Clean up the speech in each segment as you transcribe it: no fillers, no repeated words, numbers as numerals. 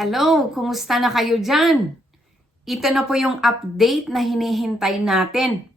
Hello, kumusta na kayo dyan? Ito na po yung update na hinihintay natin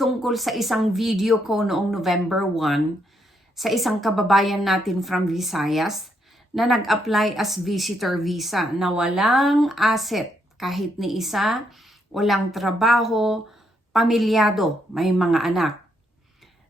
tungkol sa isang video ko noong November 1 sa isang kababayan natin from Visayas na nag-apply as visitor visa na walang asset kahit ni isa, walang trabaho, pamilyado, may mga anak.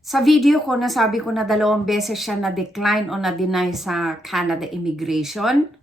Sa video ko, nasabi ko na 2 beses siya na-decline o na-deny sa Canada Immigration.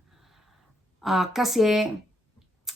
Kasi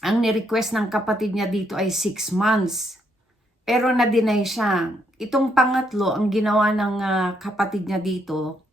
ang ni-request ng kapatid niya dito ay 6 months. Pero na-deny siya. Itong pangatlo, ang ginawa ng kapatid niya dito,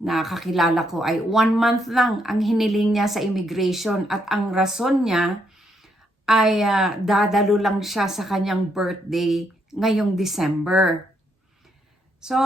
na kakilala ko, ay 1 month lang ang hiniling niya sa immigration. At ang rason niya ay dadalo lang siya sa kanyang birthday ngayong December. So,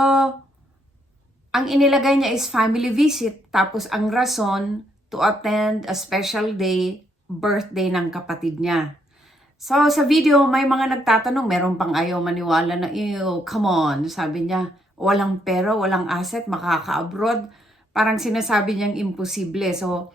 ang inilagay niya is family visit. Tapos ang rason, to attend a special day, birthday ng kapatid niya. So, sa video, may mga nagtatanong, meron pang ayaw maniwala na, ew, come on, sabi niya, walang pera, walang asset, makaka-abroad. Parang sinasabi niyang imposible. So,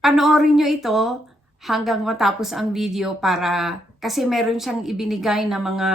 panoorin niyo ito hanggang matapos ang video kasi meron siyang ibinigay na mga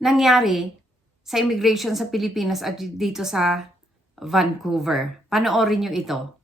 nangyari sa immigration sa Pilipinas at dito sa Vancouver. Panoorin nyo ito.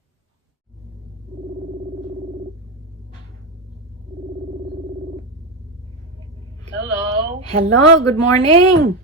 Hello. Hello, good morning.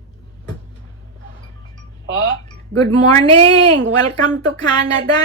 Po? Good morning. Welcome to Canada.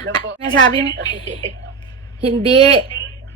Hello po. Nasabi mo, hindi.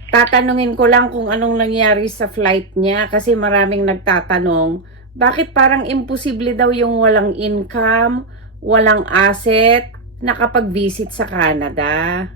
Tatanungin ko lang kung anong nangyari sa flight niya kasi maraming nagtatanong. Bakit parang imposible daw yung walang income, walang asset, nakapag-visit sa Canada?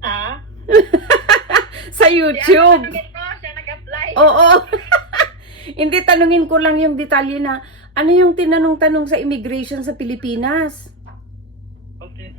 Ah? Sa YouTube. Siya nag-apply. Oo. Hindi, tanungin ko lang yung detalye na ano yung tinanong-tanong sa immigration sa Pilipinas? Okay,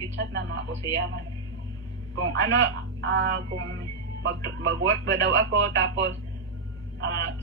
i-chat na mga kusiyaman. Kung ano, kung mag-work ba daw ako, tapos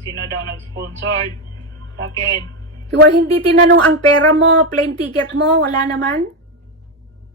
sino daw nag-sponsored sa akin. Well, hindi tinanong ang pera mo, plane ticket mo, wala naman?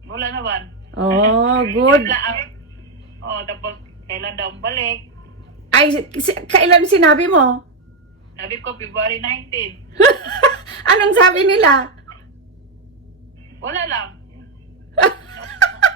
Wala naman. Oh, good. Tapos kailan daw balik? Ay, kailan sinabi mo? Sabi ko, February 19. Anong sabi nila? Wala lang.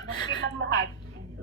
Nakikita lang lahat.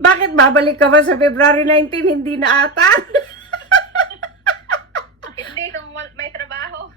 Bakit babalik ka ba sa February 19? Hindi na ata. Hindi, kung may trabaho.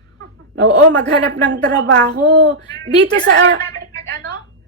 Oo, maghanap ng trabaho. Dito sa...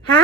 Ha?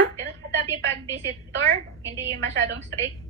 Dati pag visitor, hindi masyadong strict.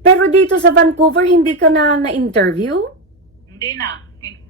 Pero dito sa Vancouver, hindi ka na-interview? Hindi na.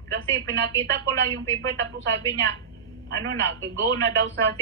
Kasi pinakita ko lang yung paper, tapos sabi niya, go na daw sa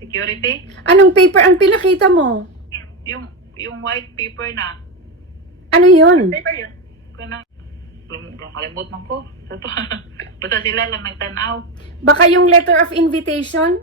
security. Anong paper ang pinakita mo? Yung white paper na. Ano yun? Paper yun. Kalimutan ko. Basta sila lang nagtanaw. Baka yung letter of invitation?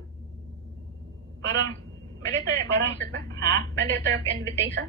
Parang, may letter of invitation ba? Ha? May letter of invitation?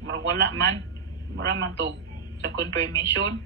Wala man. Wala man to sa confirmation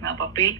na papel.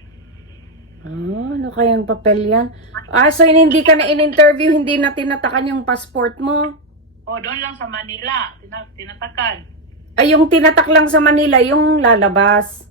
Ano kayang papel yan? So hindi ka na in-interview, hindi na tinatakan yung passport mo? Doon lang sa Manila. Tinatakan. Ay, yung tinatak lang sa Manila, yung lalabas.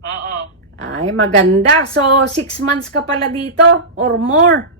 Oo. Ay, maganda. So, 6 months ka pala dito or more?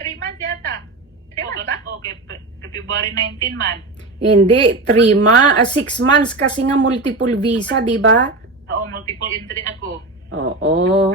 3 months yata. 3 months ba? Okay, February 19 man. Hindi, 6 months kasi nga multiple visa, di ba? Oo, multiple entry ako. Oo.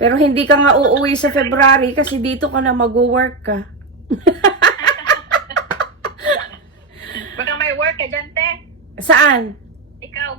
Pero hindi ka nga uuwi sa February kasi dito ka na mag-work ka. Baka may work ka dyan, te. Saan? Ikaw.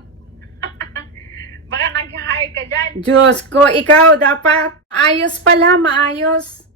Baka nag-hire ka dyan. Diyos ko, ikaw dapat. Ayos pala, maayos.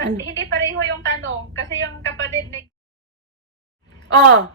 Hindi pareho yung tanong. Kasi yung kapatid ni... Oh,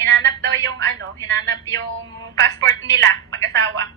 Hinanap daw yung hinanap yung passport nila, mag-asawa.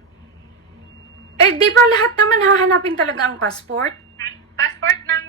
di ba lahat naman hahanapin talaga ang passport? Passport ng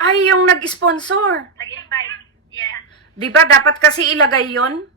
Ay, yung nag-sponsor. nag-invite. Yeah. Di ba dapat kasi ilagay yon?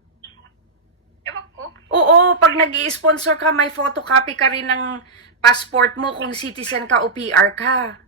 Ewan ko. Oo, pag nag-i-sponsor ka, may photocopy ka rin ng passport mo kung citizen ka o PR ka.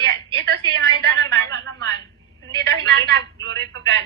Yeah, ito si Maida naman. Wala naman. Hindi daw hinanap. Glory to God.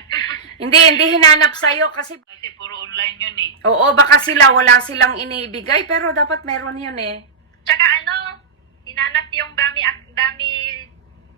Hindi hinanap sa'yo kasi, Kasi puro online yun eh. oo, baka wala silang inibigay, pero dapat meron yun eh. Tsaka ano, hinanap yung dami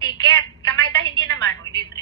ticket. Kamayda hindi naman.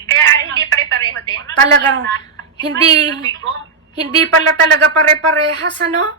Kaya hindi pare-pareho din. Talagang, hindi pala talaga pare-parehas, ano?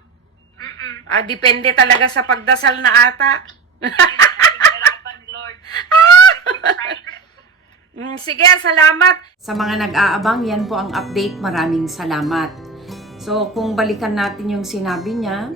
Depende talaga sa pagdasal na ata. Sige, salamat. Sa mga nag-aabang, yan po ang update. Maraming salamat. So, kung balikan natin yung sinabi niya,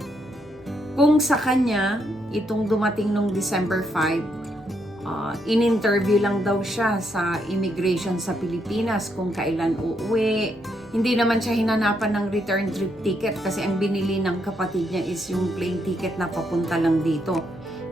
kung sa kanya, itong dumating nung December 5, in-interview lang daw siya sa immigration sa Pilipinas kung kailan uuwi. Hindi naman siya hinanapan ng return trip ticket kasi ang binili ng kapatid niya is yung plane ticket na papunta lang dito.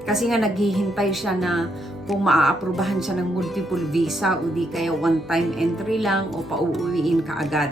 Kasi nga naghihintay siya na kung maaaprubahan siya ng multiple visa o di kaya one-time entry lang o pauuwiin ka agad.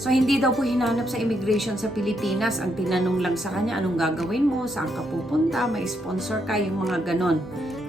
So hindi daw po hinanap sa immigration sa Pilipinas. Ang tinanong lang sa kanya, anong gagawin mo, saan ka pupunta, may sponsor ka, yung mga ganon.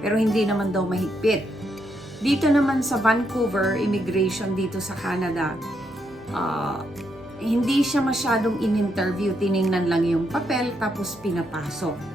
Pero hindi naman daw mahigpit. Dito naman sa Vancouver, immigration dito sa Canada, hindi siya masyadong in-interview. Tiningnan lang yung papel tapos pinapasok.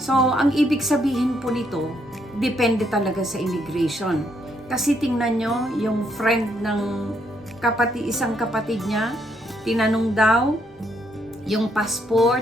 So, ang ibig sabihin po nito, depende talaga sa immigration. Kasi tingnan nyo, yung friend ng isang kapatid niya, tinanong daw yung passport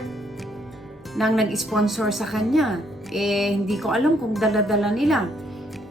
ng nag-sponsor sa kanya. Hindi ko alam kung dala-dala nila.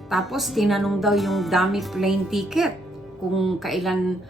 Tapos, tinanong daw yung dami plane ticket kung kailan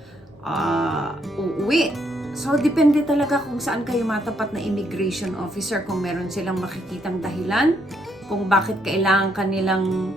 uuwi. So, depende talaga kung saan kayo matapat na immigration officer, kung meron silang makikitang dahilan, kung bakit kailangan kanilang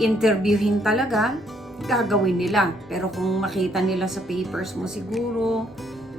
interviewin talaga, gagawin nila. Pero kung makita nila sa papers mo siguro,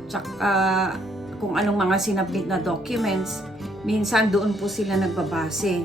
tsaka kung anong mga sinabit na documents, minsan doon po sila nagbabase.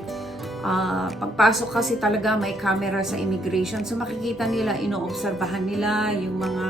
Pagpasok kasi talaga may camera sa immigration, so makikita nila, inoobserbahan nila yung mga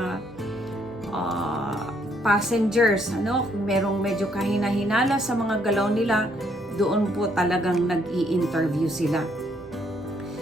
passengers, ano, kung merong medyo kahina-hinala sa mga galaw nila, doon po talagang nag-i-interview sila.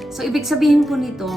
So, ibig sabihin po nito,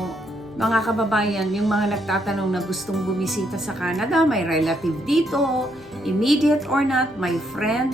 mga kababayan, yung mga nagtatanong na gustong bumisita sa Canada, may relative dito, immediate or not, my friend,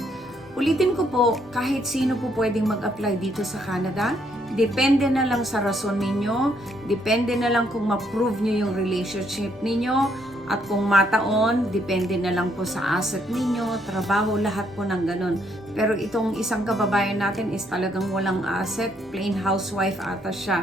ulitin ko po, kahit sino po pwedeng mag-apply dito sa Canada, depende na lang sa rason ninyo, depende na lang kung ma-prove nyo yung relationship ninyo, at kung mataon, depende na lang po sa asset ninyo, trabaho, lahat po ng ganun. Pero itong isang kababayan natin is talagang walang asset, plain housewife ata siya.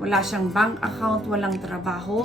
Wala siyang bank account, walang trabaho,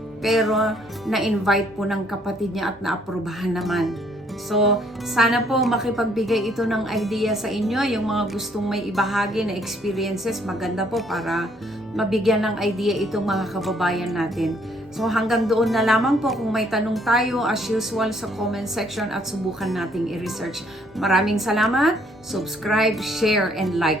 pero na-invite po ng kapatid niya at naaprubahan naman. So, sana po makipagbigay ito ng idea sa inyo, yung mga gustong may ibahagi na experiences, maganda po para mabigyan ng idea itong mga kababayan natin. So hanggang doon na lamang po. Kung may tanong tayo, as usual sa comment section at subukan nating i-research. Maraming salamat, subscribe, share, and like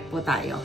po tayo.